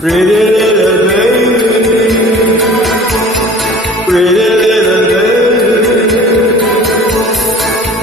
Pretty little baby, pretty little baby,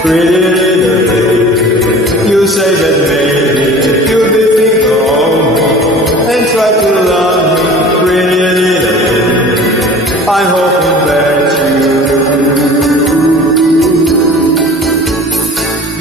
pretty little baby. You say that maybe you'll be think home and try to love me, pretty little baby. I'm hoping that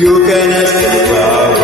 you can ask me flower.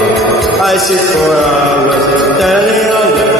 I sit for hours telling all the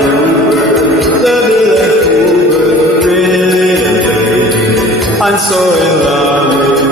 I'm so in love with you.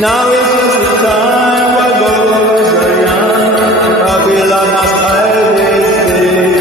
Now is just the time while boys are young. I feel I must hide this thing.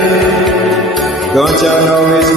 Don't you know it's